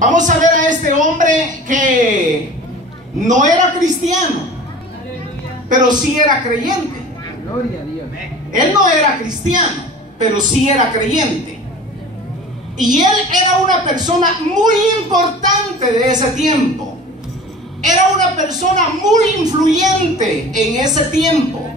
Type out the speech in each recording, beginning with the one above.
Vamos a ver a este hombre que no era cristiano, pero sí era creyente. Gloria a Dios. Él no era cristiano, pero sí era creyente. Y él era una persona muy importante de ese tiempo. Era una persona muy influyente en ese tiempo.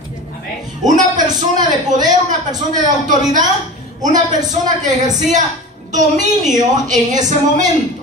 Una persona de poder, una persona de autoridad, una persona que ejercía dominio en ese momento.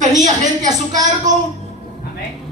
Tenía gente a su cargo,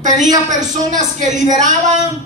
tenía personas que lideraban,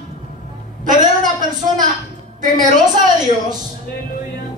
pero era una persona temerosa de Dios,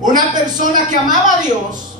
una persona que amaba a Dios,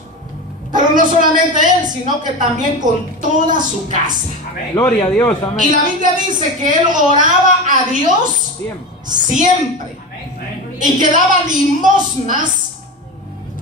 pero no solamente él, sino que también con toda su casa. Gloria a Dios. Amén. Y la Biblia dice que él oraba a Dios siempre. Y que daba limosnas,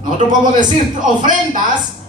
nosotros podemos decir ofrendas,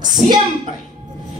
siempre.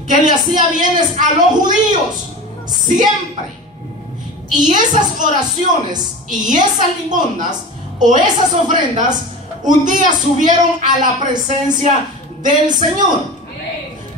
Que le hacía bienes a los judíos, siempre. Y esas oraciones y esas limosnas o esas ofrendas un día subieron a la presencia del Señor.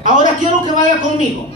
Ahora quiero que vaya conmigo.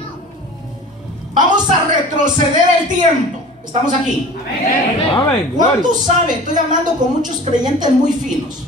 Vamos a retroceder el tiempo. ¿Estamos aquí? Amén. ¿Cuántos saben? Estoy hablando con muchos creyentes muy finos.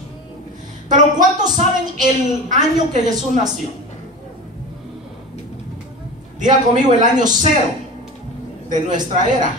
Pero ¿cuántos saben el año que Jesús nació? Diga conmigo, el año 0 de nuestra era.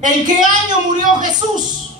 ¿En qué año murió Jesús?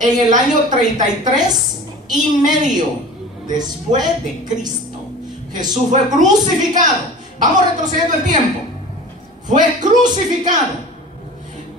En el año 33 y medio después de Cristo. Jesús fue crucificado. Vamos retrocediendo el tiempo. Fue crucificado.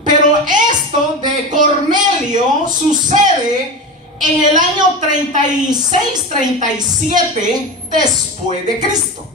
Pero esto de Cornelio sucede en el año 36-37 después de Cristo.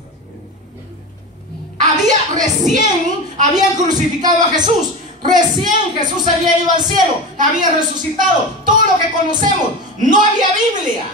Recién habían crucificado a Jesús. Recién Jesús había ido al cielo, había resucitado. Todo lo que conocemos. No había Biblia,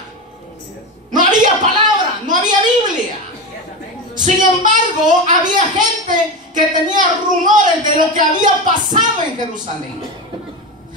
no había palabra, no había Biblia. Sin embargo, había gente que tenía rumores de lo que había pasado en Jerusalén.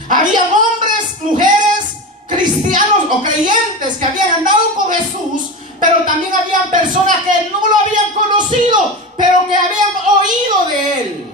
Habían hombres, mujeres, cristianos o creyentes que habían andado con Jesús, pero también habían personas que no lo habían conocido, pero que habían oído de él.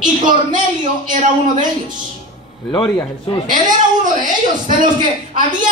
Y Cornelio era uno de ellos. Gloria a Jesús. Él era uno de ellos, de los que había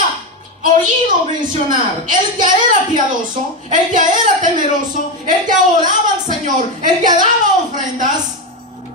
oído mencionar. Él ya era piadoso, él ya era temeroso, él ya oraba al Señor, él ya daba ofrendas,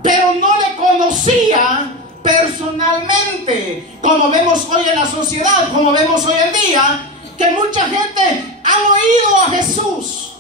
pero no le conocía personalmente, como vemos hoy en la sociedad, como vemos hoy en día, que mucha gente ha oído a Jesús,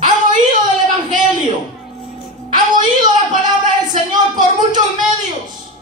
ha oído del Evangelio, ha oído la palabra del Señor por muchos medios,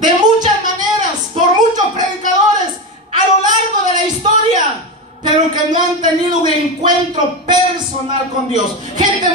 de muchas maneras, por muchos predicadores a lo largo de la historia, pero que no han tenido un encuentro personal con Dios. Gente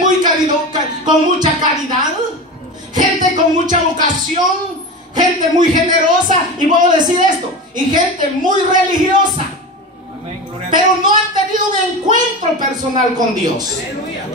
con mucha caridad, gente con mucha vocación, gente muy generosa, y puedo decir esto, y gente muy religiosa, pero no han tenido un encuentro personal con Dios.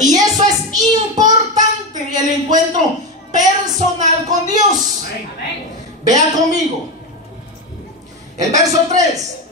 Y eso es importante, el encuentro personal con Dios. Vea conmigo el verso 3.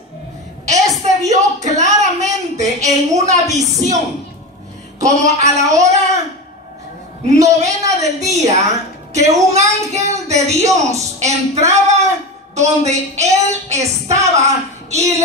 Este vio claramente en una visión, como a la hora 9 del día, que un ángel de Dios entraba donde él estaba y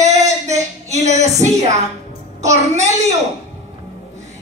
le decía: Cornelio.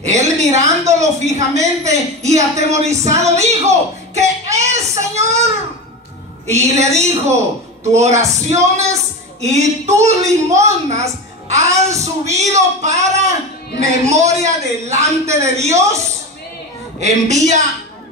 Él, mirándolo fijamente y atemorizado, dijo: ¿qué es, Señor? Y le dijo: tus oraciones y tus limosnas han subido para memoria delante de Dios. Envía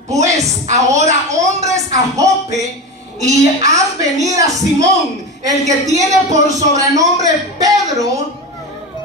pues ahora hombres a Jope y haz venir a Simón, el que tiene por sobrenombre Pedro.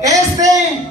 Este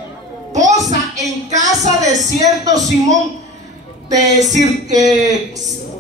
posa en casa de cierto Simón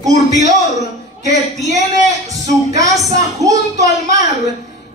curtidor, que tiene su casa junto al mar.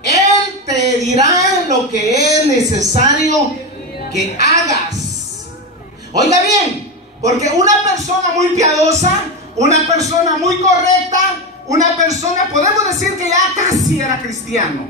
Él te dirá lo que es necesario que hagas. Oiga bien, porque una persona muy piadosa, una persona muy correcta, una persona, podemos decir que ya casi era cristiano,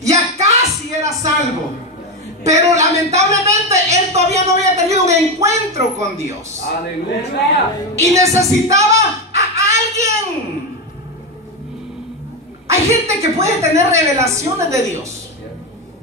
ya casi era salvo, pero lamentablemente él todavía no había tenido un encuentro con Dios. Aleluya. Y necesitaba a alguien. Hay gente que puede tener revelaciones de Dios.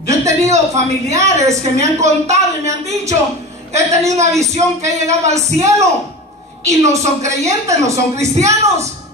Yo he tenido familiares que me han contado y me han dicho: he tenido una visión que he llegado al cielo. Y no son creyentes, no son cristianos,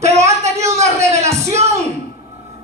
pero han tenido una revelación,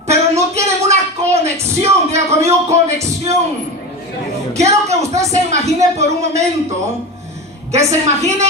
pero no tienen una conexión. Diga conmigo: conexión. Quiero que usted se imagine por un momento, que se imagine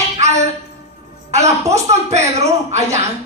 al apóstol Pedro allá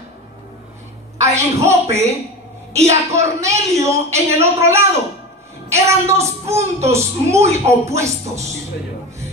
en Jope y a Cornelio en el otro lado. Eran dos puntos muy opuestos.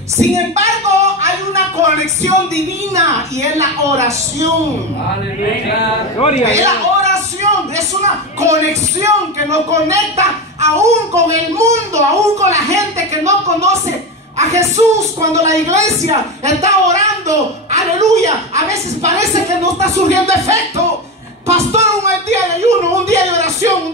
Sin embargo, hay una conexión divina y es la oración. Aleluya. Gloria a Es Dios. la oración, es una conexión que nos conecta aún con el mundo, aún con la gente que no conoce a Jesús. Cuando la iglesia está orando, aleluya, a veces parece que no está surgiendo efecto. Pastor, un día de ayuno, un día de oración, un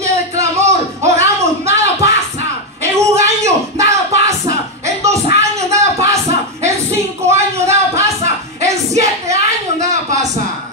día de clamor, oramos, nada pasa. En un año nada pasa, en 2 años nada pasa, en 5 años nada pasa, en 7 años nada pasa.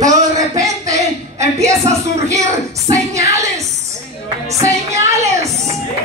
Pero de repente empieza a surgir señales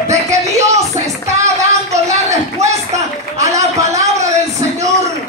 de que Dios está dando la respuesta a la palabra del Señor.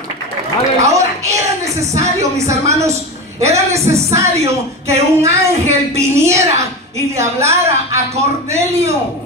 Ahora era necesario, mis hermanos, era necesario que un ángel viniera y le hablara a Cornelio.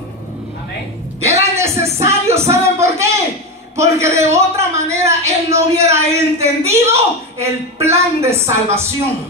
Era necesario, ¿saben por qué? Porque de otra manera él no hubiera entendido el plan de salvación.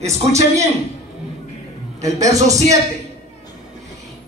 Escuche bien el verso 7.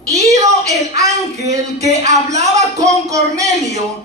Ido el ángel que hablaba con Cornelio,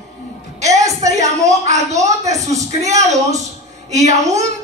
este llamó a 2 de sus criados y a un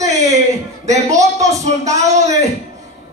devoto soldado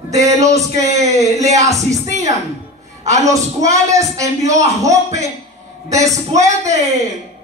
de los que le asistían, a los cuales envió a Jope después de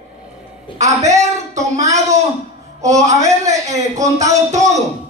haber tomado o haberle contado todo.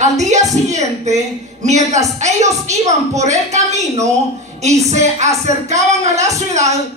Al día siguiente, mientras ellos iban por el camino y se acercaban a la ciudad,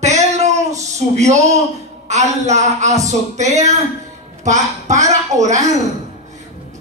Pedro subió a la azotea para orar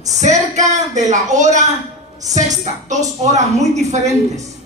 cerca de la hora sexta. 2 horas muy diferentes.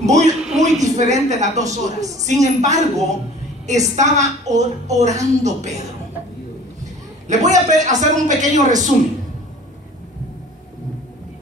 Muy diferentes las 2 horas. Sin embargo, estaba orando Pedro. Le voy a hacer un pequeño resumen.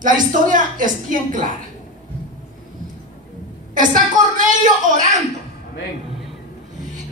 La historia es bien clara. Está Cornelio orando. Amén.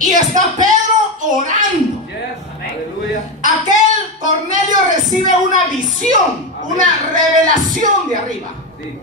Y está Pedro orando. Yes. Aleluya. Aquel Cornelio recibe una visión, una revelación de arriba. Sí.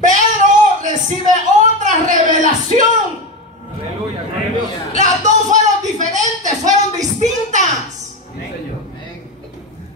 Pedro recibe otra revelación. Aleluya. Aleluya. Las dos fueron diferentes, fueron distintas. Sí, Señor.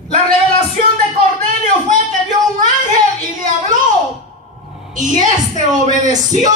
La revelación de Cornelio fue que vio un ángel y le habló. Y este obedeció.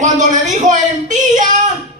Cuando le dijo: envía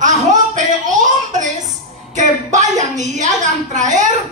a Jope hombres que vayan y hagan traer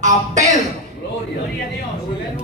a Pedro. Gloria a Dios.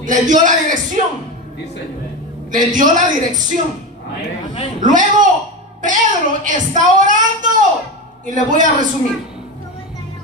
Le dio la dirección. Sí, Señor. Le dio la dirección. Amén. Luego Pedro está orando. Y le voy a resumir.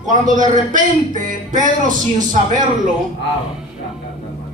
Cuando de repente Pedro, sin saberlo,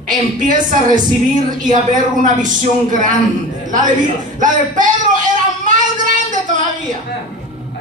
empieza a recibir y a ver una visión grande. La de Pedro era más grande todavía.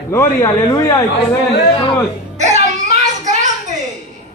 Gloria, aleluya, y poder en Jesús. Era más grande.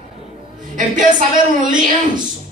Empieza a ver un lienzo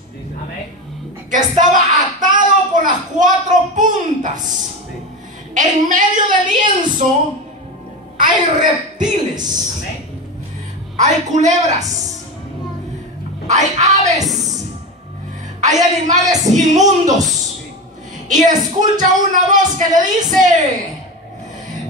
que estaba atado por las 4 puntas. En medio del lienzo hay reptiles, hay culebras, hay aves, hay animales inmundos. Y escucha una voz que le dice: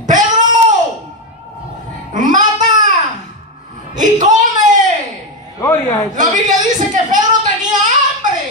Pedro, mata y come. Gloria a La Jesús. Biblia dice que Pedro tenía hambre.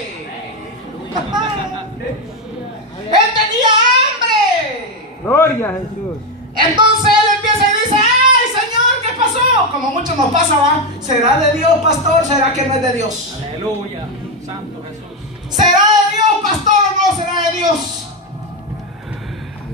Él tenía hambre. Gloria a Jesús. Entonces él empieza y dice: ay, Señor, ¿qué pasó? Como muchos nos pasa, ¿va? ¿Será de Dios, pastor? ¿Será que no es de Dios? Aleluya. Santo Jesús. ¿Será de Dios, pastor, o no será de Dios?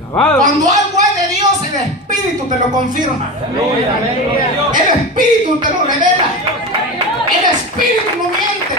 Alabado. Cuando algo es de Dios, el Espíritu te te lo confirma. Aleluya. El Espíritu te lo revela. El Espíritu no miente.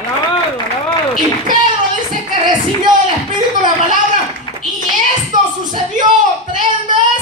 Alabado, alabado. Y Pedro dice que recibió del Espíritu la palabra. Y esto sucedió 3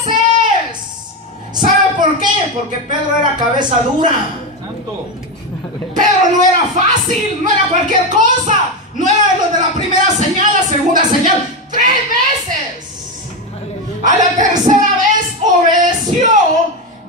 veces. ¿Sabe por qué? Porque Pedro era cabeza dura. Santo. Pedro no era fácil, no era cualquier cosa. No era lo de la primera señal, la segunda señal. 3 veces. A la tercera vez obedeció.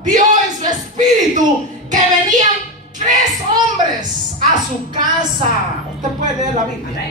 Vio en su espíritu que venían 3 hombres a su casa. Usted puede leer la Biblia.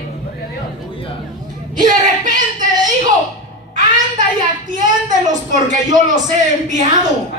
Y de repente le dijo: anda y atiéndelos porque yo los he enviado.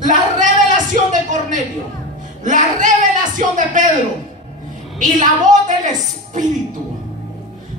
La revelación de Cornelio, la revelación de Pedro y la voz del Espíritu.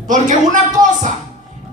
Porque una cosa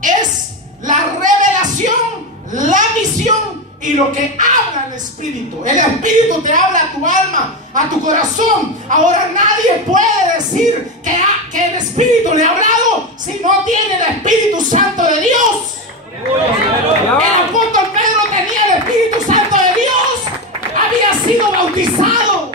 es la revelación, la visión y lo que habla el Espíritu. El Espíritu te habla a tu alma, a tu corazón. Ahora nadie puede decir que el Espíritu le ha hablado si no tiene el Espíritu Santo de Dios. El apóstol Pedro tenía el Espíritu Santo de Dios. Había sido bautizado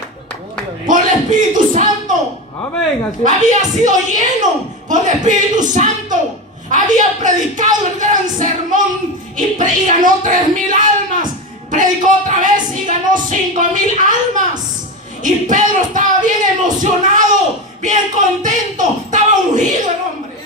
por el Espíritu Santo. Amén. Así es. Había sido lleno por el Espíritu Santo. Había predicado el gran sermón y ganó 3,000 almas. Predicó otra vez y ganó 5,000 almas. Y Pedro estaba bien emocionado, bien contento. Estaba ungido el hombre.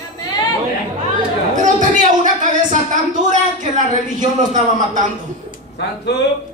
Pero tenía una cabeza tan dura que la religión lo estaba matando. Santo.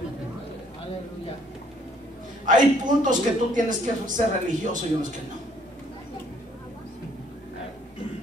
Hay puntos que tú tienes que ser religioso y unos que no.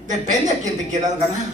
Depende a quién te quieras ganar.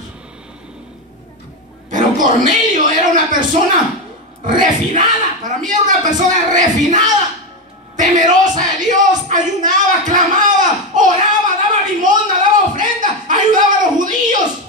Pero Cornelio era una persona refinada. Para mí era una persona refinada, temerosa de Dios, ayunaba, clamaba, oraba, daba limosna, daba ofrenda, ayudaba a los judíos.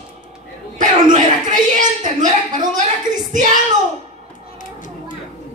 Pero no era creyente, no era cristiano.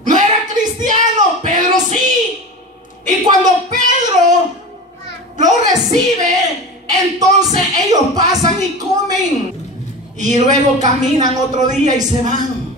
No era cristiano. Pedro sí. Y cuando Pedro lo recibe, entonces ellos pasan y comen. Y luego caminan otro día y se van.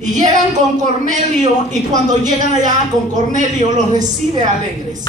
Y llegan con Cornelio. Y cuando llegan allá con Cornelio, los recibe alegres.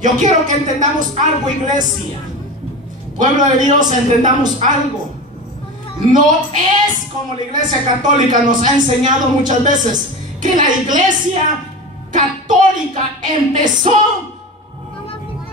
Yo quiero que entendamos algo, iglesia. Pueblo de Dios, entendamos algo. No es como la iglesia católica nos ha enseñado muchas veces, que la iglesia católica empezó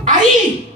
ahí.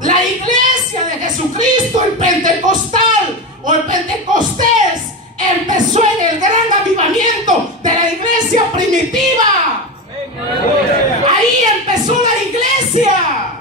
La iglesia de Jesucristo, el pentecostal o el pentecostés, empezó en el gran avivamiento de la iglesia primitiva. Ahí empezó la iglesia.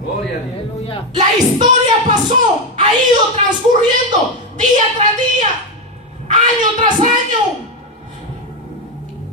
Gloria a Dios. La historia pasó, ha ido transcurriendo día tras día, año tras año.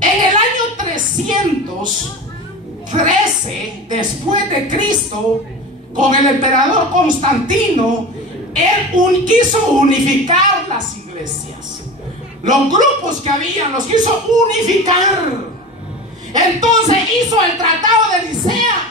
En el año 313 después de Cristo, con el emperador Constantino, él quiso unificar las iglesias. Los grupos que habían los quiso unificar. Entonces hizo el tratado de Nicea.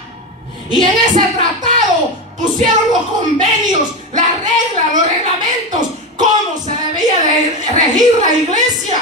Y en ese tratado pusieron los convenios, las reglas, los reglamentos, cómo se debía de regir la iglesia.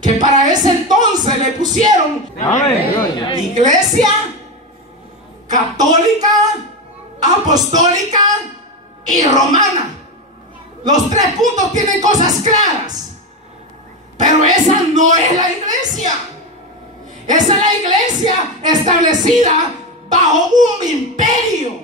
Que para ese entonces le pusieron iglesia católica, apostólica y romana. Los 3 puntos tienen cosas claras. Pero esa no es la iglesia. Esa es la iglesia establecida bajo un imperio,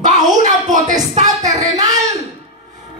bajo una potestad terrenal.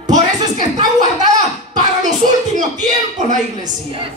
Por eso es que está guardada para los últimos tiempos la iglesia.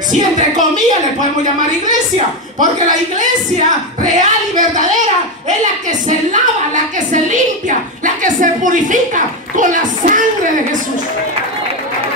Si entre comillas le podemos llamar iglesia, porque la iglesia real y verdadera es la que se lava, la que se limpia, la que se purifica con la sangre de Jesús.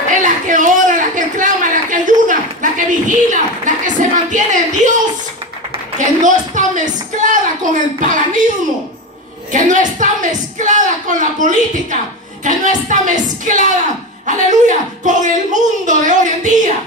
Es la que ora, la que clama, la que ayuna, la que vigila, la que se mantiene en Dios, que no está mezclada con el paganismo, que no está mezclada con la política, que no está mezclada, aleluya, con el mundo de hoy en día.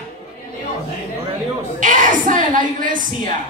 Esa es la iglesia.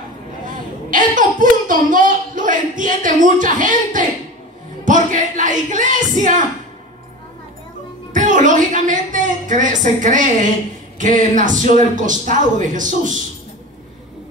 Estos puntos no lo entiende mucha gente, porque la iglesia teológicamente Ciertamente se cree que nació del costado de Jesús,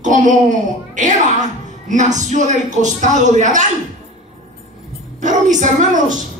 como Eva nació del costado de Adán. Pero mis hermanos,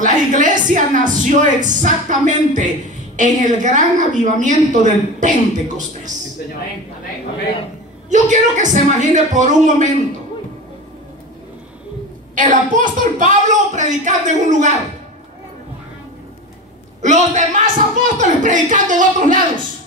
la iglesia nació exactamente en el gran avivamiento del Pentecostés. Yo quiero que se imagine por un momento el apóstol Pablo predicando en un lugar, los demás apóstoles predicando en otros lados,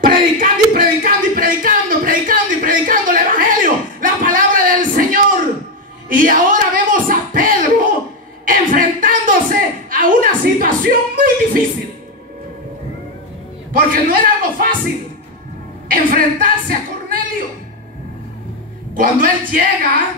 predicando y predicando y predicando, predicando y predicando el evangelio, la palabra del Señor. Y ahora vemos a Pedro enfrentándose a una situación muy difícil, porque no era algo fácil enfrentarse a Cornelio. Cuando él llega,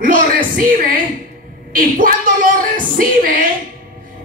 lo recibe, y cuando lo recibe,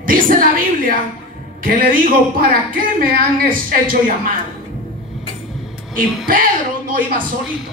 dice la Biblia que le digo: ¿para qué me han hecho llamar? Y Pedro no iba solito.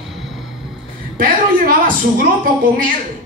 Pedro llevaba su grupo con él,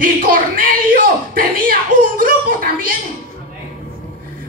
y Cornelio tenía un grupo también.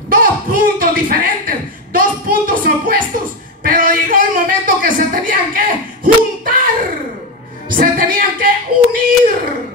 Dos puntos diferentes, dos puntos opuestos, pero llegó el momento que se tenían que juntar, se tenían que unir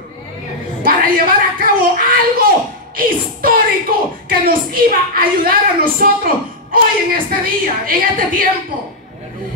para llevar a cabo algo histórico que nos iba a ayudar a nosotros hoy, en este día, en este tiempo.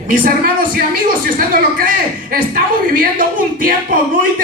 Mis hermanos y amigos, si usted no lo cree, estamos viviendo un tiempo muy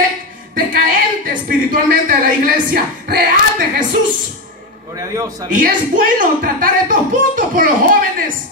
decaente espiritualmente de la iglesia real de Jesús. Gloria a Dios. Y es bueno tratar estos puntos por los jóvenes,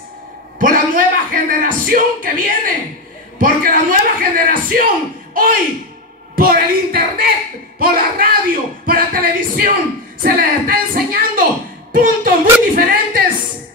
por la nueva generación que viene, porque la nueva generación hoy, por el internet, por la radio, por la televisión, se les está enseñando puntos muy diferentes.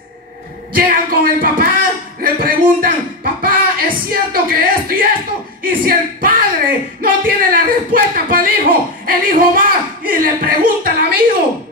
Llegan con el papá, le preguntan: papá, ¿es cierto que esto y esto? Y si el padre no tiene la respuesta para el hijo va y le pregunta al amigo,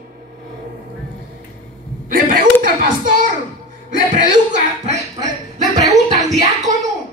le pregunta al pastor, le pregunta al diácono.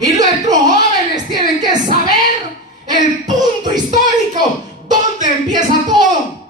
Y nuestros jóvenes tienen que saber el punto histórico, dónde empieza todo.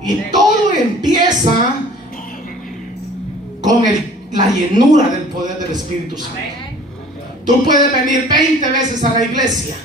Y todo empieza con la llenura del poder del Espíritu Santo. Tú puedes venir 20 veces a la iglesia,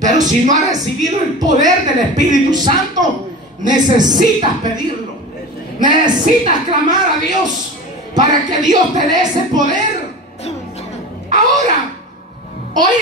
pero si no has recibido el poder del Espíritu Santo, necesitas pedirlo, necesitas clamar a Dios para que Dios te dé ese poder. Ahora, hoy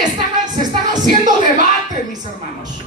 se están haciendo debates, mis hermanos.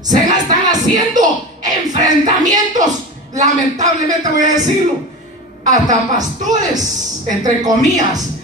Se están haciendo enfrentamientos, lamentablemente voy a decirlo. Hasta pastores, entre comillas,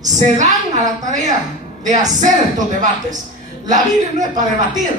se dan a la tarea de hacer estos debates. La Biblia no es para debatir.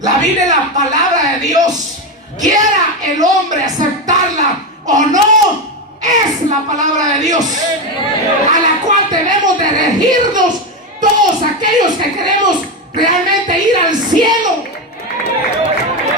La Biblia es la palabra de Dios. Quiera el hombre aceptarla o no, es la palabra de Dios, a la cual debemos de regirnos todos aquellos que queremos realmente ir al cielo.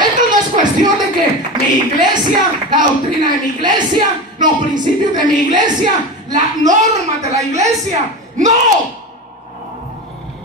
Esto no es cuestión de que mi iglesia, la doctrina de mi iglesia, los principios de mi iglesia, las normas de la iglesia. No.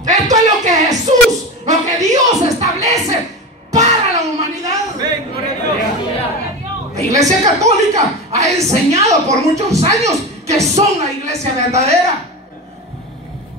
Esto es lo que Jesús, lo que Dios establece para la humanidad. La iglesia católica ha enseñado por muchos años que son la iglesia verdadera,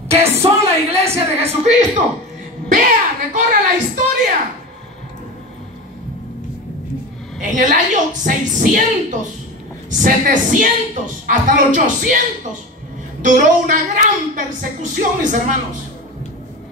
que son la iglesia de Jesucristo. Vea, recorra la historia. En el año 600, 700, hasta el 800, duró una gran persecución, mis hermanos.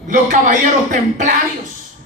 Los caballeros templarios,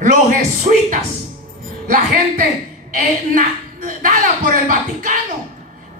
los jesuitas, la gente dada por el Vaticano,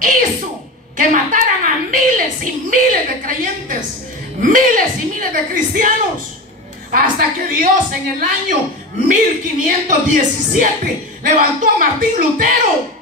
hizo que mataran a miles y miles de creyentes, miles y miles de cristianos, hasta que Dios en el año 1517 levantó a Martín Lutero,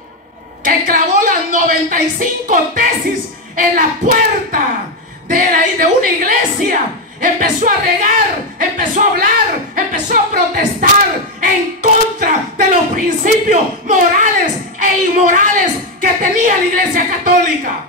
que clavó las 95 tesis en la puerta de una iglesia. Empezó a regar, empezó a hablar, empezó a protestar en contra de los principios morales e inmorales que tenía la iglesia católica.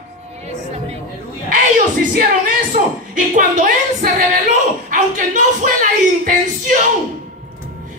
Ellos hicieron eso, y cuando él se rebeló, aunque no fue la intención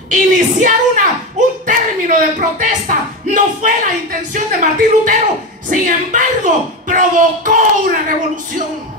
iniciar un término de protesta, no fue la intención de Martín Lutero, sin embargo, provocó una revolución.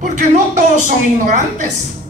Porque no todos son ignorantes.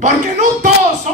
Porque no todos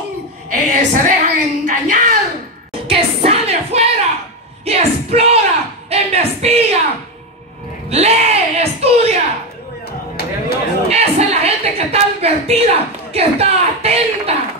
se dejan engañar. Que sale afuera y explora, investiga, lee, estudia. Esa es la gente que está advertida, que está atenta.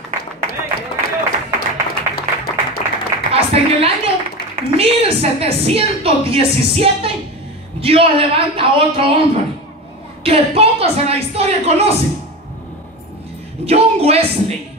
Hasta en el año 1717 Dios levanta a otro hombre que pocos en la historia conocen. John Wesley,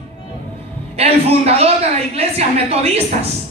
el fundador de las iglesias metodistas.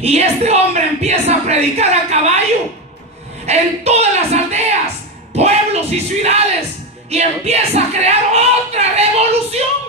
Y este hombre empieza a predicar a caballo en todas las aldeas, pueblos y ciudades, y empieza a crear otra revolución.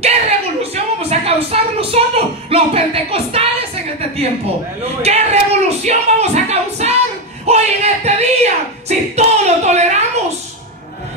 ¿Qué revolución vamos a causar nosotros, los pentecostales, en este tiempo? ¿Qué revolución vamos a causar hoy en este día si todo lo toleramos?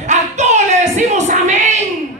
A todo le decimos amén.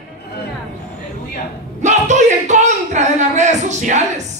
No estoy en contra de las redes sociales.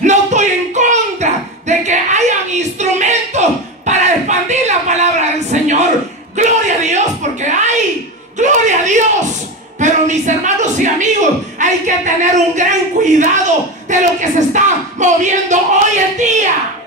No estoy en contra de que hayan instrumentos para expandir la palabra del Señor. Gloria a Dios, porque hay. Gloria a Dios. Pero mis hermanos y amigos, hay que tener un gran cuidado de lo que se está moviendo hoy en día.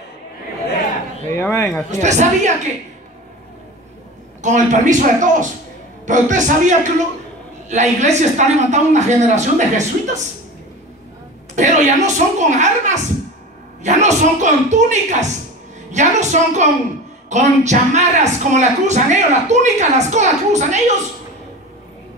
Sí, amén, Usted sabía que, con el permiso de todos, pero usted sabía que la iglesia está levantando una generación de jesuitas. Pero ya no son con armas, ya no son con túnicas, ya no son con chamarras como las que usan ellos, las túnicas, las cosas que usan ellos.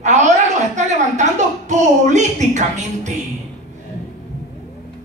Ahora los están levantando políticamente.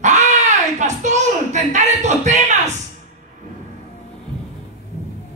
¡Ay, pastor! Tentar estos temas.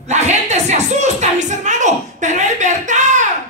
La gente se asusta, mis hermanos, pero es verdad.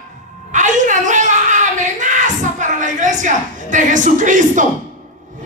Hay una nueva amenaza para la iglesia de Jesucristo.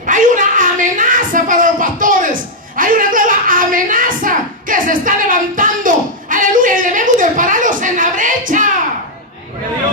Hay una amenaza para los pastores. Hay una nueva amenaza que se está levantando. Aleluya. Y debemos de pararlos en la brecha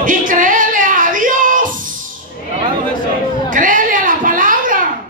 y creerle a Dios. Creerle a la palabra.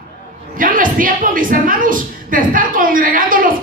Ya no es tiempo, mis hermanos, de estar congregándolos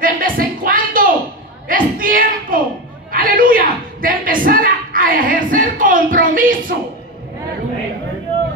en vez en cuando. Es tiempo, aleluya, de empezar a ejercer compromiso,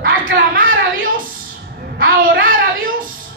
a clamar a Dios, a orar a Dios,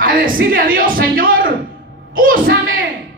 a decirle a Dios: Señor, úsame.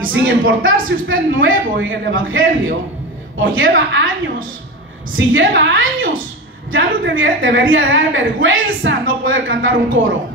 Y sin importar si usted es nuevo en el evangelio o lleva años, si lleva años, ya no debería dar vergüenza no poder cantar un coro.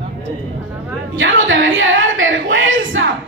Ya no debería dar vergüenza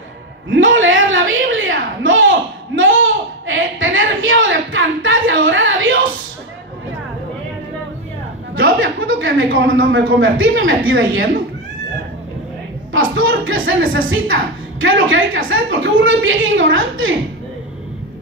no leer la Biblia, no tener miedo de cantar y adorar a Dios. Yo me acuerdo que cuando me convertí me metí de lleno. Pastor, ¿qué se necesita? ¿Qué es lo que hay que hacer? Porque uno es bien ignorante.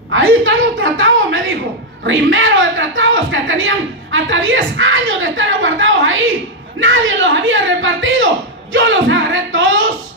Ahí están los tratados, me dijo. Primero de tratados que tenían hasta 10 años de estar guardados ahí. Nadie los había repartido. Yo los agarré todos.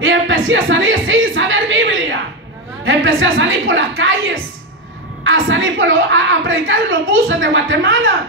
Y empecé a salir sin saber Biblia. Empecé a salir por las calles, a predicar en los buses de Guatemala,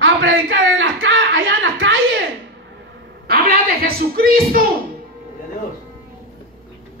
a predicar allá en las calles, a hablar de Jesucristo.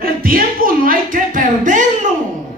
El tiempo no hay que perderlo,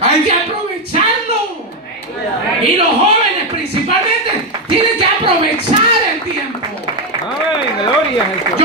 hay que aprovecharlo. Y los jóvenes principalmente tienen que aprovechar el tiempo. Amén, gloria a Jesús.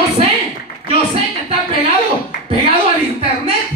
Yo sé que está pegado al internet.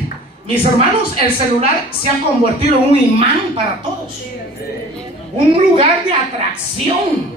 Mis hermanos, el celular se ha convertido en un imán para todos. Un lugar de atracción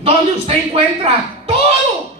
donde usted encuentra todo.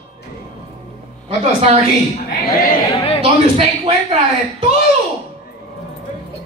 ¿Cuántos están aquí? Amén. Donde usted encuentra de todo.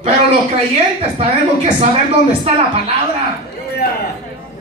Pero los creyentes tenemos que saber dónde está la palabra.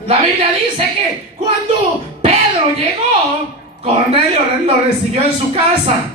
La Biblia dice que cuando Pedro llegó, Cornelio lo recibió en su casa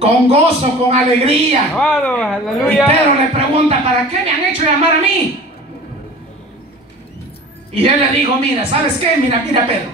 con gozo, con alegría. Aleluya. Y Pedro le pregunta: ¿para qué me han hecho llamar a mí? Y él le dijo: mira, ¿sabes qué? Mira, Pedro,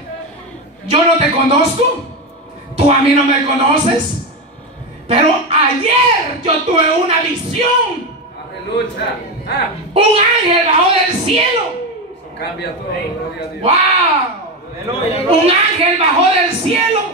yo no te conozco, tú a mí no me conoces, pero ayer yo tuve una visión. Aleluya. Un ángel bajó del cielo. Cambia todo, gloria a Dios. ¡Wow! Un ángel bajó del cielo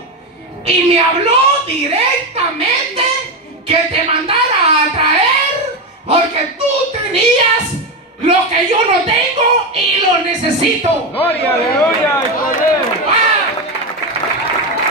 Y me habló directamente que te mandara a traer, porque tú tenías lo que yo no tengo y lo necesito. Gloria, aleluya, al Cordero.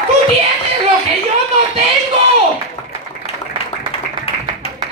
Tú tienes lo que yo no tengo.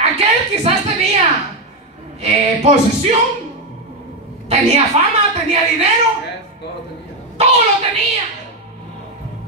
Aquel quizás tenía posición, tenía fama, tenía dinero, todo lo tenía,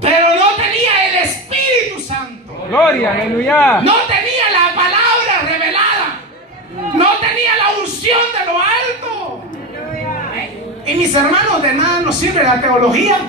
pero no tenía el Espíritu Santo. Gloria, aleluya. No tenía la palabra revelada, no tenía la unción de lo alto. Y mis hermanos, de nada nos sirve la teología,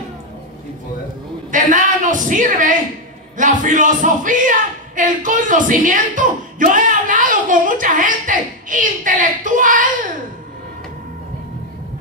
de nada nos sirve la filosofía, el conocimiento. Yo he hablado con mucha gente intelectual,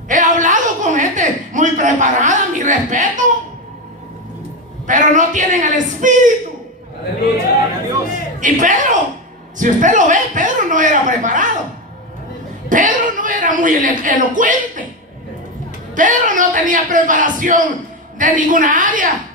he hablado con gente muy preparada, mi respeto, pero no tienen el Espíritu. Y Pedro, si usted lo ve, Pedro no era preparado, Pedro no era muy elocuente, Pedro no tenía preparación de ninguna área.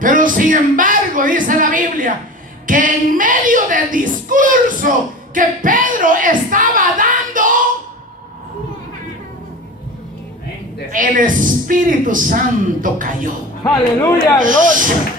Pero sin embargo dice la Biblia que en medio del discurso que Pedro estaba dando, el Espíritu Santo cayó. Aleluya, gloria.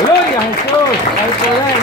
Gloria a Jesús, al poder.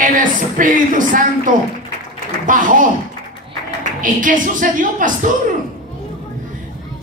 El Espíritu Santo bajó. ¿Y qué sucedió, pastor?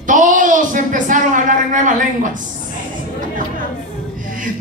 Todos empezaron a hablar en nuevas lenguas.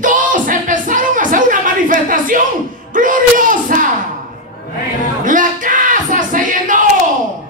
Todos empezaron a hacer una manifestación gloriosa. La casa se llenó.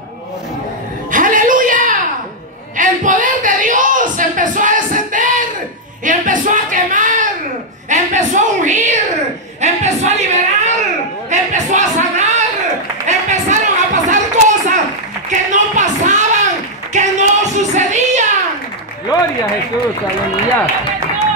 Aleluya. El poder de Dios empezó a descender y empezó a quemar, empezó a ungir, empezó a liberar, empezó a sanar. Empezaron a pasar cosas que no pasaban, que no sucedían. Gloria a Jesús, aleluya.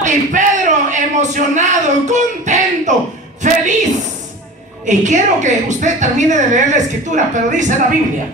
Y Pedro, emocionado, contento, feliz. Y quiero que usted termine de leer la escritura, pero dice la Biblia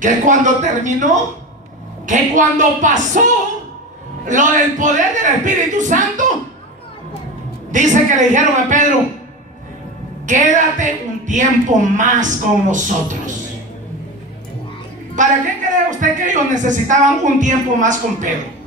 que cuando terminó, que cuando pasó lo del poder del Espíritu Santo, dice que le dijeron a Pedro: quédate un tiempo más con nosotros. ¿Para qué cree usted que ellos necesitaban un tiempo más con Pedro?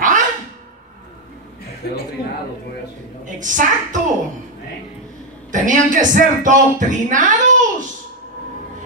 ¿Ah? Exacto. Tenían que ser doctrinados.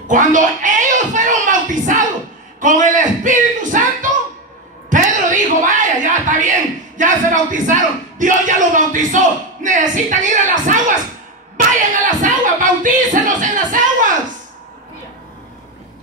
Cuando ellos fueron bautizados con el Espíritu Santo, Pedro dijo: vaya, ya está bien, ya se bautizaron, Dios ya los bautizó, necesitan ir a las aguas, vayan a las aguas, bautícenlos en las aguas.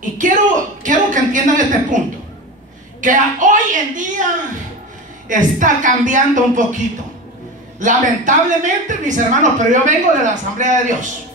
Y quiero que entiendan este punto, que hoy en día está cambiando un poquito, lamentablemente, mis hermanos, pero yo vengo de la Asamblea de Dios.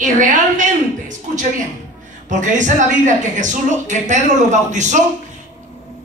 Y realmente, escuche bien, porque dice la Biblia que que Pedro lo bautizó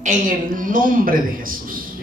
en el nombre de Jesús.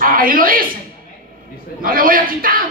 Ahí lo dice, no le voy a quitar.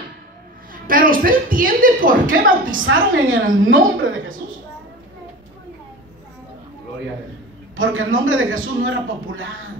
Pero usted entiende por qué bautizaron en el nombre de Jesús. Porque el nombre de Jesús no era popular.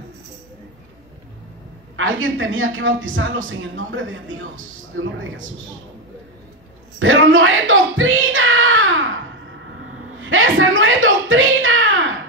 Alguien tenía que bautizarlos en el nombre de Dios, en el nombre de Jesús. Pero no es doctrina. Esa no es doctrina.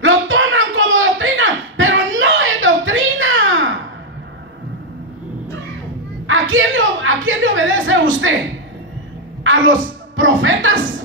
Lo toman como doctrina, pero no es doctrina. ¿A quién le obedece usted? ¿A los profetas?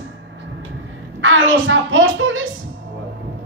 ¿A los apóstoles?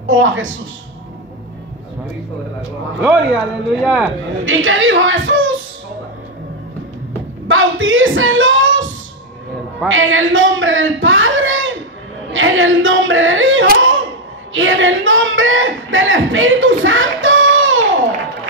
¿O a Jesús? Gloria, aleluya. ¿Y qué dijo Jesús? Bautícenlos en el nombre del Padre, en el nombre del Hijo y en el nombre del Espíritu Santo.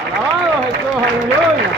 Alabado Jesús, aleluya.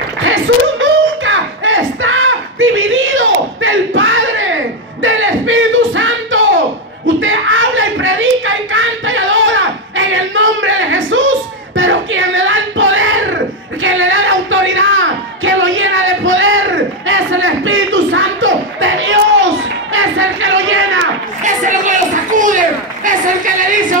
Jesús nunca está dividido del Padre, del Espíritu Santo. Usted habla y predica y canta y adora en el nombre de Jesús, pero quien le da el poder, quien le da la autoridad, quien lo llena de poder, es el Espíritu Santo de Dios. Es el que lo llena, es el que lo sacude, es el que le dice a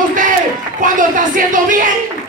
usted cuando está haciendo bien,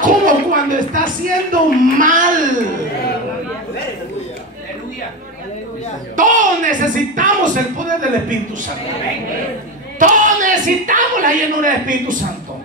como o cuando está haciendo mal. Todos necesitamos el poder del Espíritu Santo. Todos necesitamos la llenura del Espíritu Santo.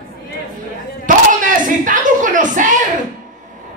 Todos necesitamos conocer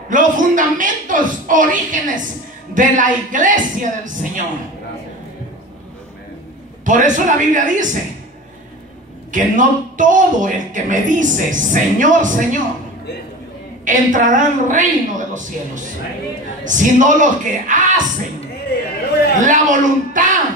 los fundamentos, orígenes de la iglesia del Señor. Por eso la Biblia dice que no todo el que me dice Señor, Señor entrará al reino de los cielos, sino los que hacen la voluntad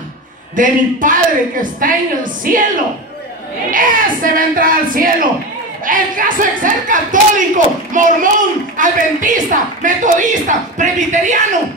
de mi Padre que está en el cielo. Ese va a entrar al cielo. En caso de ser católico, mormón, adventista, metodista, presbiteriano,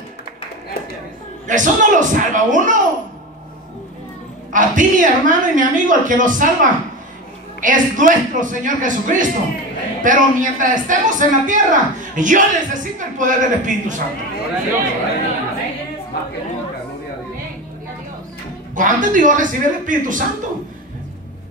eso no lo salva uno. A ti, mi hermano y mi amigo, el que lo salva es nuestro Señor Jesucristo. Pero mientras estemos en la tierra, yo necesito el poder del Espíritu Santo. ¿Cuántos de yo recibí el Espíritu Santo?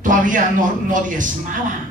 Todavía no diezmaba.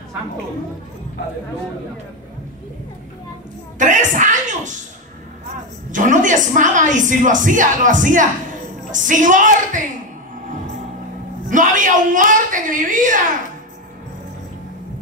3 años yo no diezmaba, y si lo hacía sin orden. No había un orden en mi vida.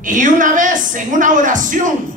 Y una vez en una oración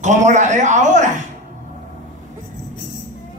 como la de ahora,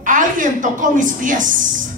alguien tocó mis pies.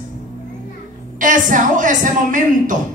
Ese momento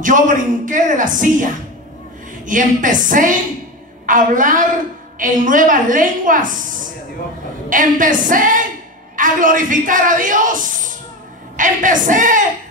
yo brinqué de la silla y empecé a hablar en nuevas lenguas. Empecé a glorificar a Dios. Empecé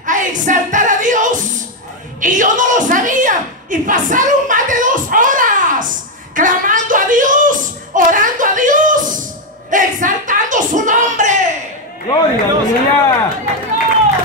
a exaltar a Dios. Y yo no lo sabía. Y pasaron más de 2 horas clamando a Dios, orando a Dios, exaltando su nombre. Gloria, aleluya.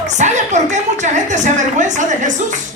¿Sabe por qué mucha gente se avergüenza de Jesús?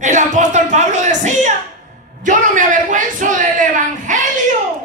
El apóstol Pablo decía: yo no me avergüenzo del evangelio,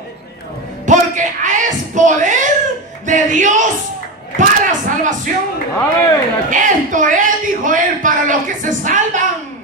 porque es poder de Dios para salvación. Esto es, dijo él, para los que se salvan.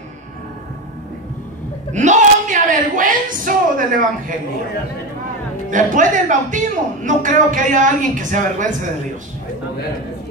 No me avergüenzo del evangelio. Después del bautismo, no creo que haya alguien que se avergüence de Dios.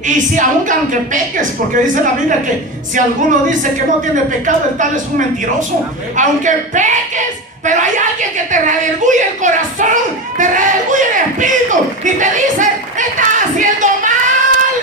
Y si aunque peques, porque dice la Biblia que si alguno dice que no tiene pecado, el tal es un mentiroso. Aunque peques, pero hay alguien que te redarguye el corazón, te redarguye el espíritu y te dice: estás haciendo mal,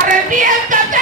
arrepiéntate.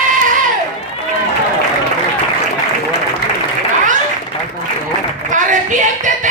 Arrepiéntete.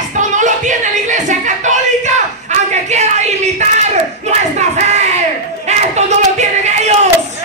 Esto no lo tiene la Iglesia Católica, aunque quiera imitar nuestra fe. Esto no lo tienen ellos,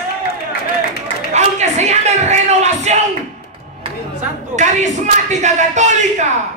aunque se llame Renovación Carismática Católica.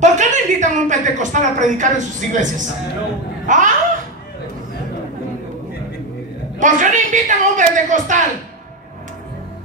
¿Por qué no invitan a un pentecostal a predicar en sus iglesias? ¿Ah? ¿Por qué no invitan a un pentecostal?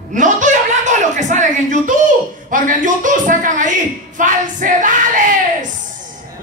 No estoy hablando de lo que salen en YouTube, porque en YouTube sacan ahí falsedades.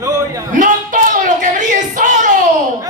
No todo lo que brilla es oro.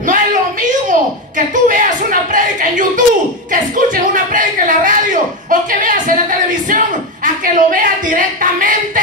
No es lo mismo que tú veas una prédica en YouTube, que escuches una prédica en la radio o que veas en la televisión, a que lo veas directamente.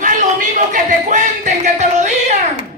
No es lo mismo que te cuenten, que te lo digan.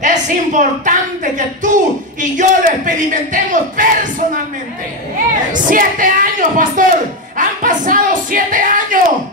Es importante que tú y yo lo experimentemos personalmente. 7 años, pastor. Han pasado 7 años.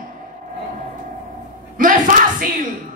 No es fácil.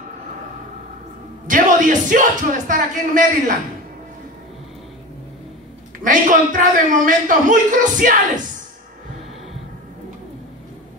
Llevo 18 de estar aquí en Maryland. Me he encontrado en momentos muy cruciales.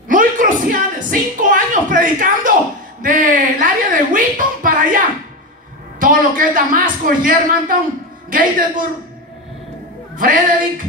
Muy cruciales. 5 años predicando del área de Wheaton para allá. Todo lo que es Damasco, Germantown, Gettysburg, Frederick.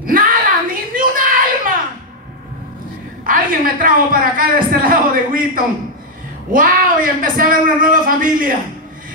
Nada, ni un alma. Alguien me trajo para acá de este lado de Wheaton. ¡Wow! Y empecé a ver una nueva familia.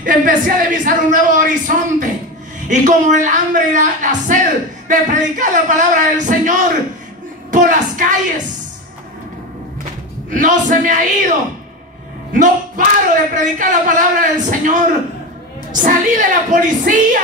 Empecé a divisar un nuevo horizonte. Y como el hambre y la sed de predicar la palabra del Señor por las calles, no se me ha ido. No paro de predicar la palabra del Señor. Salí de la policía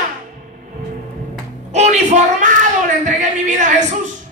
uniformado, le entregué mi vida a Jesús.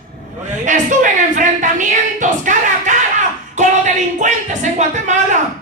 Estuve en enfrentamientos cara a cara con los delincuentes en Guatemala.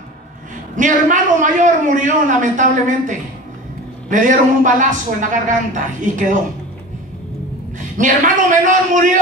Mi hermano mayor murió lamentablemente. Le dieron un balazo en la garganta y quedó. Mi hermano menor murió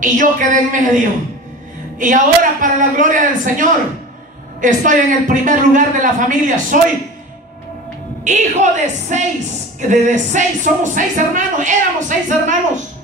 y yo quedé en medio. Y ahora, para la gloria del Señor, estoy en el primer lugar de la familia. Soy hijo de seis. Somos 6 hermanos. Éramos 6 hermanos.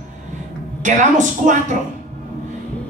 Quedamos 4.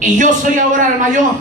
Y yo soy ahora el mayor.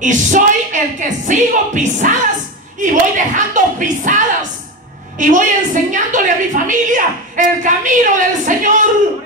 Y soy el que sigo pisadas y voy dejando pisadas. Y voy enseñándole a mi familia el camino del Señor.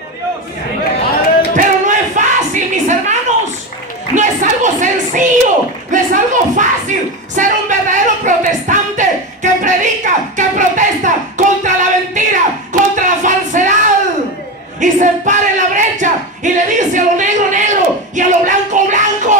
Pero no es fácil, mis hermanos. No es algo sencillo. No es algo fácil ser un verdadero protestante que predica, que protesta contra la mentira, contra la falsedad. Y se para en la brecha y le dice a lo negro, negro, y a lo blanco, blanco.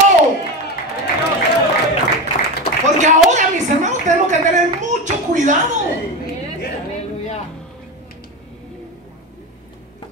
Porque ahora, mis hermanos, tenemos que tener mucho cuidado.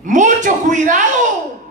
Mucho cuidado.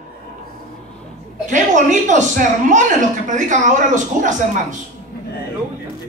Qué bonitos sermones los que predican ahora los curas, hermanos.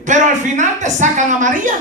Pero al final te sacan a María,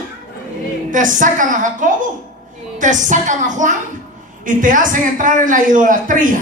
te sacan a Jacobo, te sacan a Juan y te hacen entrar en la idolatría.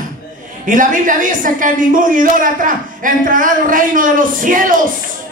Y la Biblia dice que ningún idólatra entrará al reino de los cielos,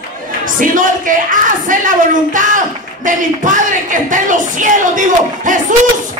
sino el que hace la voluntad de mi Padre que está en los cielos. Digo, Jesús,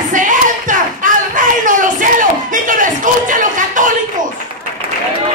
ese entra al reino de los cielos. Y que lo escuchen los católicos,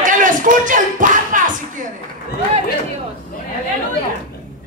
que lo escuche el Papa si quiere.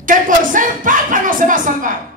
Que por ser Papa no se va a salvar.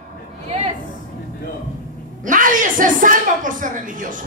Nadie se salva por ser religioso.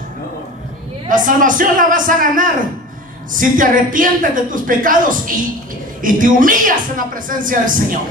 La salvación la vas a ganar si te arrepientes de tus pecados y te humillas en la presencia del Señor.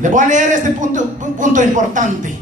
Le voy a leer este un punto importante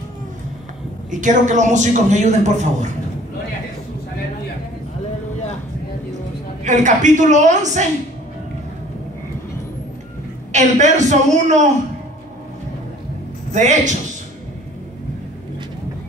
y quiero que los músicos me ayuden, por favor. Gloria a Jesús, aleluya. El capítulo 11, el verso 1 de Hechos.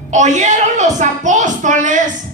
Oyeron los apóstoles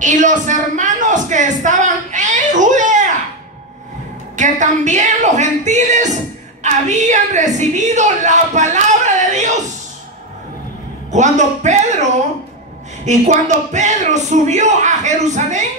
y los hermanos que estaban en Judea que también los gentiles habían recibido la palabra de Dios. Cuando Pedro subió a Jerusalén,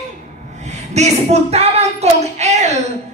disputaban con él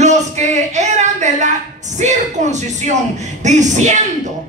los que eran de la circuncisión, diciendo: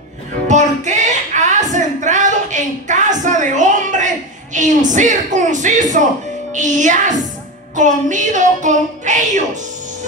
¿por qué has entrado en casa de hombre incircunciso y has comido con ellos?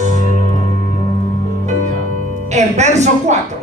El verso 4.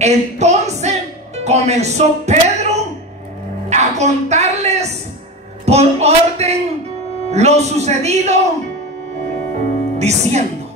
Entonces comenzó Pedro a contarles por orden lo sucedido, diciendo: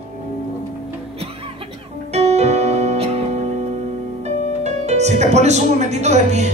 si te pones un momentito de pie,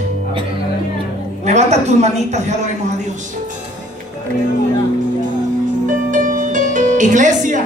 levanta tus manitas y adoremos a Dios. Iglesia,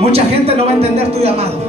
mucha gente no va a entender tu llamado.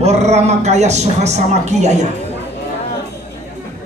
Oh Ramakaya Sohasamakía ya.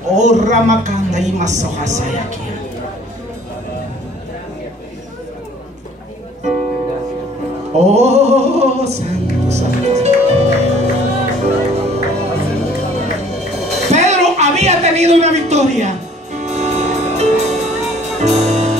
Oh Ramakanda y Masohasayaki. Oh Santo, Santo. Pedro había tenido una victoria.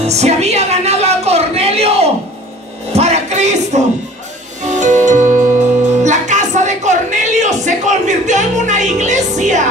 Se había ganado a Cornelio para Cristo. La casa de Cornelio se convirtió en una iglesia.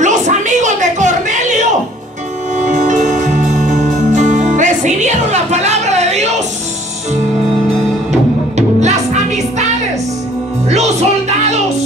Los amigos de Cornelio recibieron la palabra de Dios. Las amistades, los soldados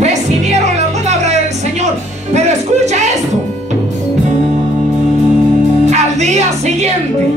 recibieron la palabra del Señor. Pero escucha esto. Al día siguiente,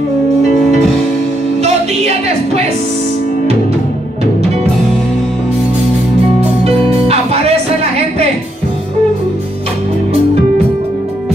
2 días después, aparece la gente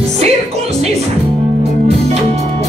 circuncisa,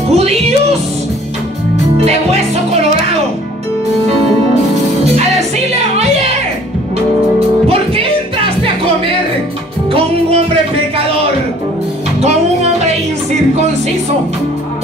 judíos de hueso colorado, eso?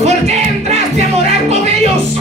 ¿Por qué entraste a morar con ellos?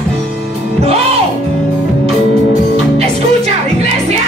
¡No! Escucha, iglesia.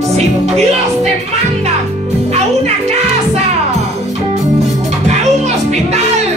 Si Dios te manda a una casa, a un hospital,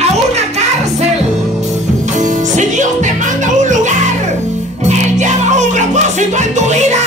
a una cárcel, si Dios te manda a un lugar, Él lleva un propósito en tu vida.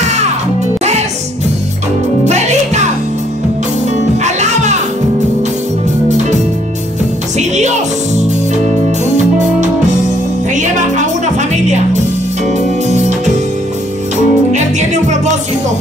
Predica, alaba. Si Dios te lleva a una familia, Él tiene un propósito.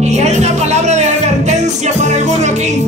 Y hay una palabra de advertencia para alguno aquí.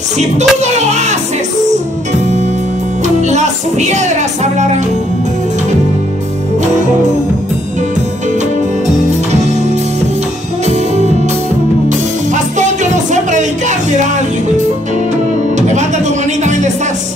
Si tú no lo haces, las piedras hablarán. Pastor, yo no sé predicar, dirá alguien. Levanta tu manita donde estás.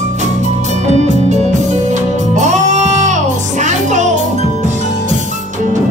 ¡Oh, santo!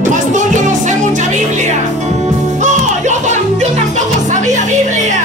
Pastor, yo no sé mucha Biblia. No, yo tampoco sabía Biblia.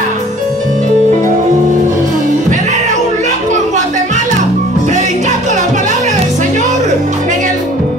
Pero era un loco en Guatemala predicando la palabra del Señor en el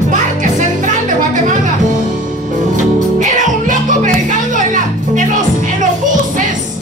Parque Central de Guatemala. Era un loco predicando en los buses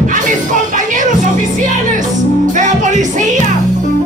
a mis compañeros oficiales de la policía,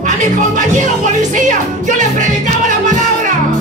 a mis compañeros policía. Yo les predicaba la palabra.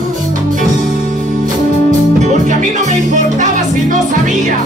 Porque a mí no me importaba si no sabía,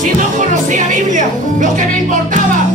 si no conocía Biblia. Lo que me importaba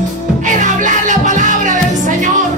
era hablar la palabra del Señor.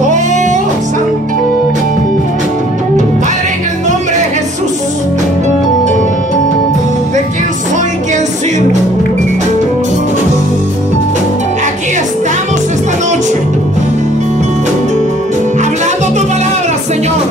Oh, Santo Padre, en el nombre de Jesús, de quién soy, quién sirvo, aquí estamos esta noche hablando tu palabra, Señor,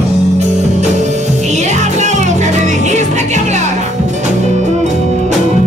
y he hablado lo que me dijiste que hablara.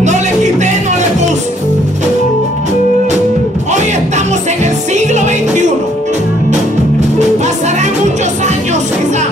No le quité, no le puse. Hoy estamos en el siglo XXI. Pasarán muchos años quizá.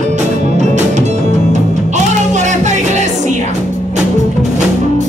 Oro por esta iglesia.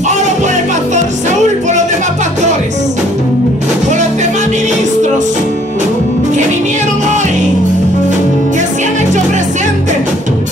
Oro por el pastor Saúl, por los demás pastores, por los demás ministros que vinieron hoy, que se han hecho presentes,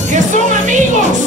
que son amigos,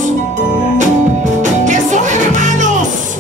que son hermanos.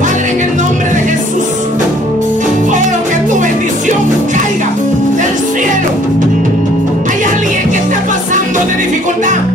Padre, en el nombre de Jesús, oro que tu bendición caiga del cielo. Hay alguien que está pasando de dificultad.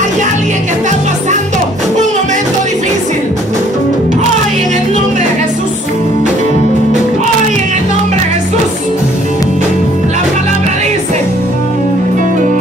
Hay alguien que está pasando un momento difícil. Hoy en el nombre de Jesús. Hoy en el nombre de Jesús. La palabra dice: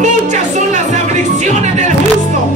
muchas son las aflicciones del justo,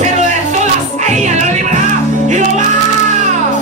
pero de todas ellas lo librará Jehová.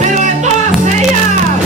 Pero de todas ellas,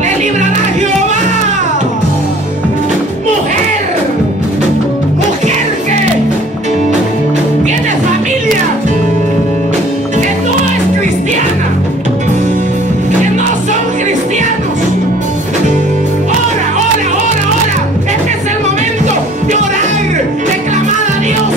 le librará Jehová. Mujer que tiene familia, que no es cristiana, que no son cristianos. Ora. Este es el momento de orar, de clamar a Dios.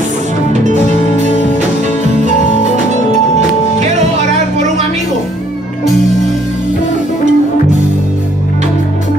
Quiero orar por un amigo.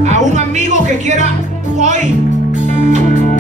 A un amigo que quiera hoy,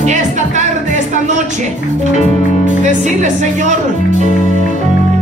esta tarde, esta noche, decirle: Señor,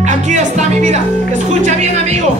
aquí está mi vida. Escucha bien, amigo.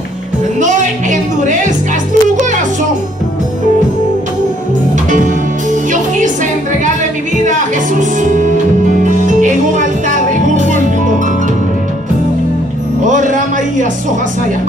No endurezcas tu corazón. Yo quise entregarle mi vida a Jesús en un altar, en un púlpito. Oh, Ramaya Sojasaya.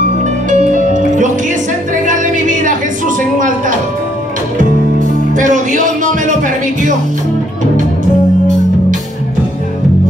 Yo quise entregarle mi vida a Jesús en un altar, pero Dios no me lo permitió.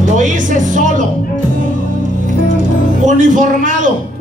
Lo hice solo, uniformado.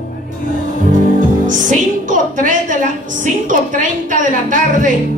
5:30 de la tarde,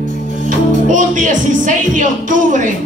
un 16 de octubre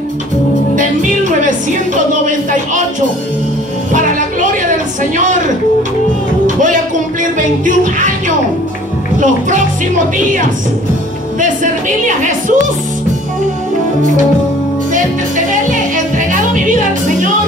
de 1998, para la gloria Señor, voy a cumplir 21 años los próximos días de servirle a Jesús, de haberle entregado mi vida al Señor.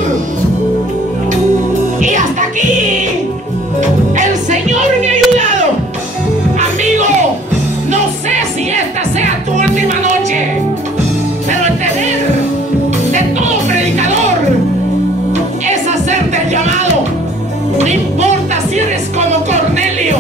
Y hasta aquí el Señor me ha ayudado. Amigo, no sé si esta sea tu última noche, pero el deber de todo predicador es hacerte el llamado. No importa si eres como Cornelio,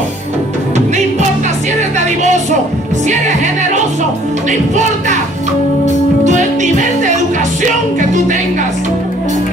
no importa si eres dadivoso, si eres generoso, no importa tu nivel de educación que tú tengas,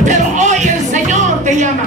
pero hoy el Señor te llama.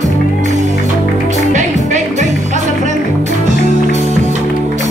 Ven, ven, ven, pasa al frente.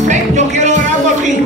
Ven, yo quiero orar por ti.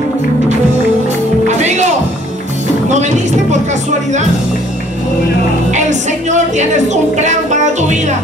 Amigo, no viniste por casualidad. El Señor tiene un plan para tu vida.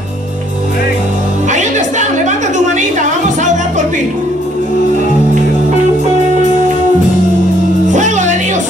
Ahí donde están, levanta tu manita, vamos a orar por ti. Fuego de Dios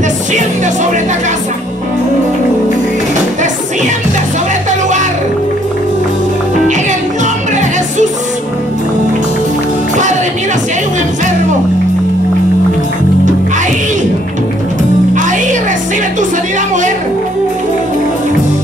desciende sobre esta casa, desciende sobre este lugar, en el nombre de Jesús. Padre, mira si hay un enfermo, ahí recibe tu sanidad, mujer.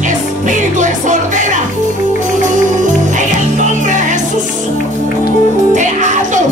Espíritu de sordera, en el nombre de Jesús te ato,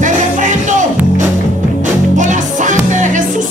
te reprendo por la sangre de Jesús.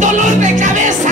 Dolor de cabeza,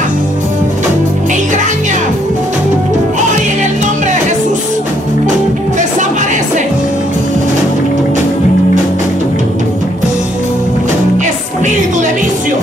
migraña, hoy en el nombre de Jesús desaparece. Espíritu de vicio,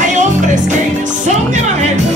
hay hombres que son evangélicos,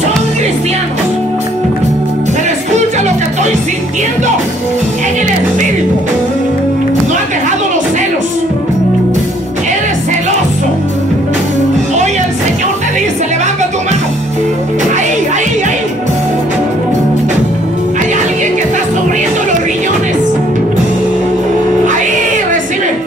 son cristianos, pero escucha lo que estoy sintiendo en el espíritu. No has dejado los celos, eres celoso. Hoy el Señor te dice, levanta tu mano. Ahí, ahí, ahí. Hay alguien que está sufriendo los riñones. Ahí recibe.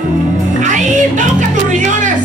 Ahí toca tus riñones.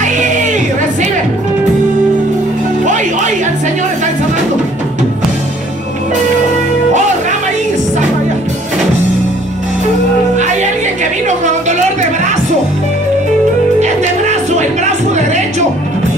Ahí recibe. Hoy el Señor está sanando. Oh, Ramaí, Samaya. Hay alguien que vino con dolor de brazo. Este brazo, el brazo derecho,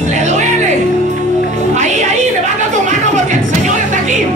le duele. Ahí, levanta tu mano porque el Señor está aquí.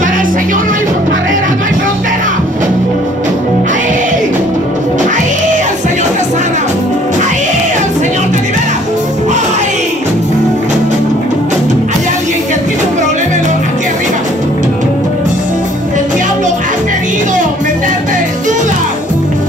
Para el Señor no hay barrera, no hay frontera. Ahí el Señor te sana. Ahí el Señor te libera. Hoy hay alguien que tiene un problema aquí arriba. El diablo ha querido meterte duda.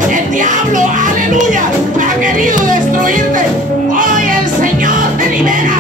El diablo, aleluya, ha querido destruirte. Hoy el Señor te libera.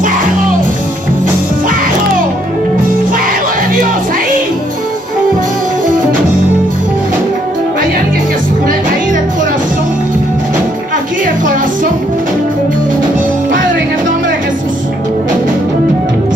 Fuego, fuego, fuego de Dios ahí. Hay alguien que sufre ahí del corazón. Aquí el corazón. Padre, en el nombre de Jesús,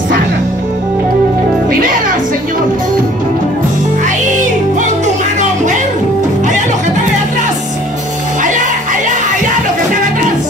sana, libera al Señor. Ahí, pon tu mano, mujer. Allá los que están allá atrás. Allá los que están atrás.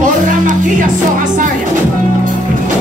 Por Ramaquilla, Sojasaya.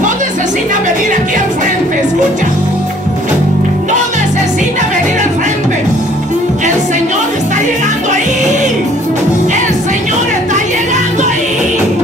No necesitas venir aquí al frente, escucha. No necesitas venir al frente. El Señor está llegando ahí. El Señor está llegando ahí.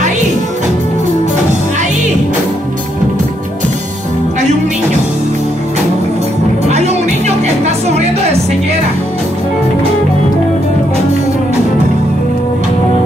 Ahí. Hay un niño. Hay un niño que está sufriendo de ceguera.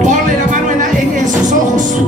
Ponle la mano en sus ojos.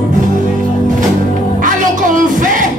Hazlo con fe,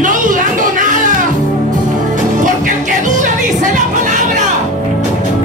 no dudando nada, porque el que duda, dice la palabra,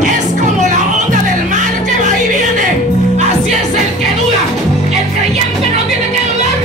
es como la onda del mar que va y viene. Así es el que duda. El creyente no tiene que dudar.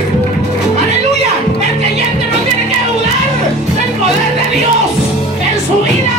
Aleluya. El creyente no tiene que dudar del poder de Dios en su vida.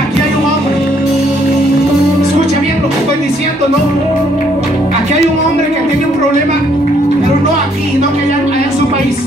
Aquí hay un hombre. Escucha bien lo que estoy diciendo, ¿no? Aquí hay un hombre que tiene un problema, pero no aquí, no que allá en su país.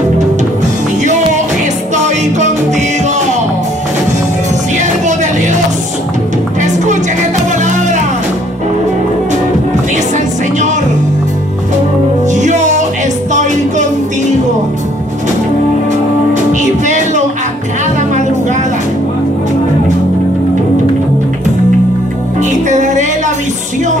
te daré la visión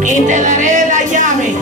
y te daré la llave.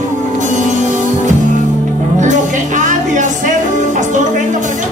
Lo que ha de hacer, pastor, venga para acá.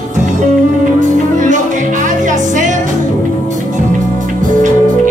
Lo que ha de hacer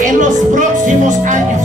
en los próximos años.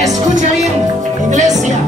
Escucha bien, iglesia.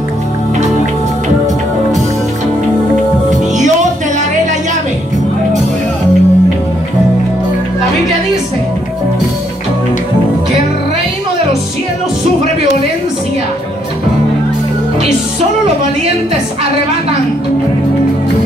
Yo te daré la llave. La Biblia dice que el reino de los cielos sufre violencia y solo los valientes arrebatan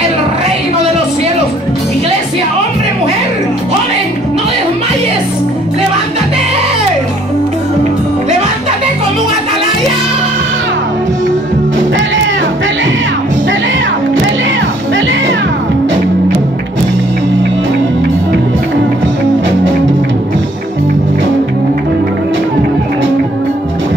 el reino de los cielos. Iglesia, hombre, mujer, joven, no desmayes. Levántate. Levántate como un atalaya. Pelea, pelea, pelea, pelea, pelea.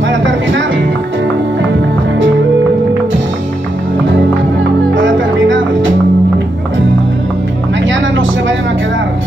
Para terminar, mañana no se vayan a quedar.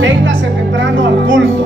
Véngase temprano al culto,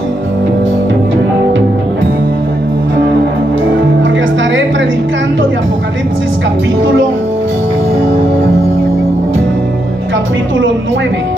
porque estaré predicando de Apocalipsis capítulo 9.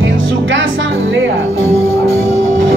En su casa lea,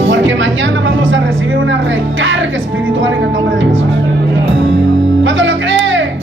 porque mañana vamos a recibir una recarga espiritual en el nombre de Jesús. ¿Cuánto lo cree?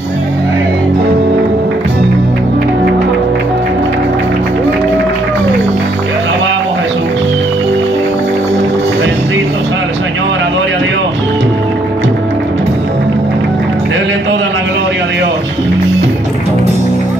Te alabamos, Jesús. Bendito sea el Señor, adore a Dios. Dele toda la gloria a Dios.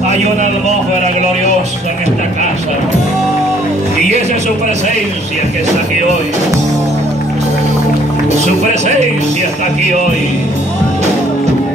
Hay una atmósfera gloriosa en esta casa, y esa es su presencia que está aquí hoy. Su presencia está aquí hoy.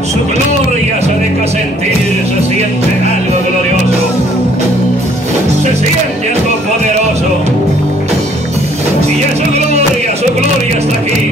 Su gloria se deja sentir, se siente algo glorioso, se siente algo poderoso, y esa gloria, su gloria está aquí.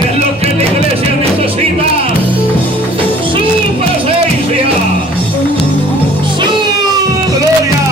Es lo que la iglesia necesita, su presencia, su gloria.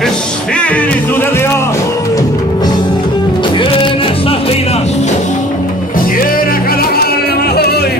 Espíritu de Dios, llena esas vidas, llena cada alma hoy.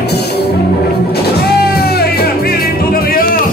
¡Ay, Espíritu de Dios!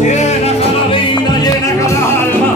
Llena cada vida, llena cada alma.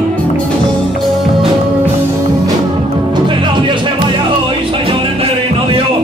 Que nadie se vaya hoy, Señor eterno Dios.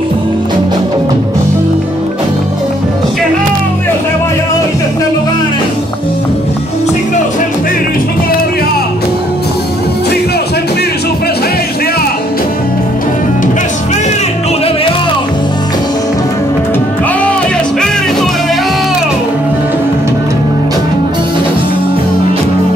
Que nadie se vaya hoy de este lugar sin no sentir su gloria, sin no sentir su presencia. Espíritu de Dios. ¡Ay, Espíritu de Dios!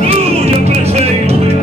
¡Tuya presencia!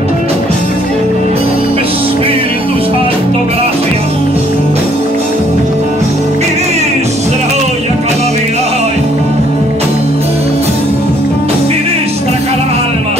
Espíritu Santo, gracias. Ministra hoy a cada vida hoy. Ministra cada alma.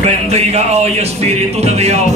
Bendiga hoy, Espíritu de Dios,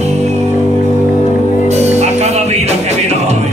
a cada vida que vino hoy.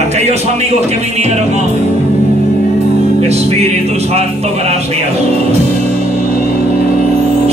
Aquellos amigos que vinieron hoy. Espíritu Santo, gracias.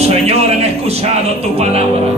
Señor, han escuchado tu palabra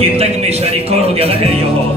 y ten misericordia de ellos hoy.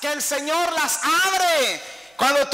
Que el Señor las abre. Cuando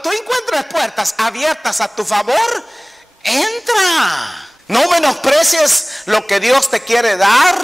tú encuentres puertas abiertas a tu favor, entra. No menosprecies lo que Dios te quiere dar.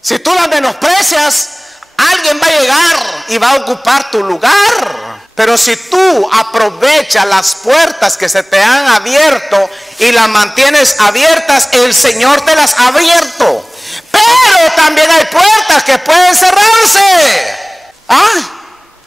Si tú las menosprecias, alguien va a llegar y va a ocupar tu lugar. Pero si tú aprovechas las puertas que se te han abierto y las mantienes abiertas, el Señor te las ha abierto. Pero también hay puertas que pueden cerrarse.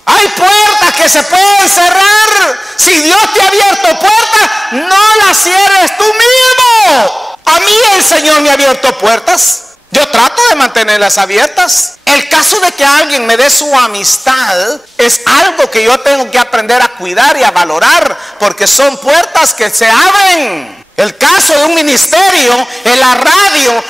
Hay puertas que se pueden cerrar. Si Dios te ha abierto puertas, no las cierres tú mismo. A mí el Señor me ha abierto puertas. Yo trato de mantenerlas abiertas. El caso de que alguien me dé su amistad es algo que yo tengo que aprender a cuidar y a valorar, porque son puertas que se abren. El caso de un ministerio, en la radio,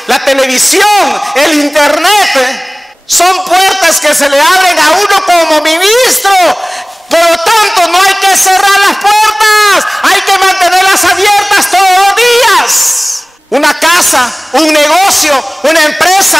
la televisión, el internet, son puertas que se le abren a uno como ministro. Por lo tanto, no hay que cerrar las puertas, hay que mantenerlas abiertas todos los días. Una casa, un negocio, una empresa,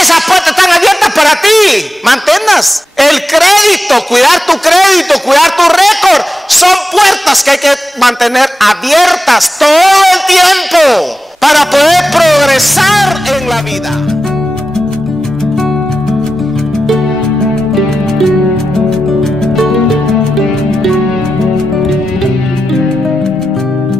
esas puertas están abiertas para ti. Manténlas. El crédito, cuidar tu crédito, cuidar tu récord, son puertas que hay que mantener abiertas todo el tiempo para poder progresar en la vida.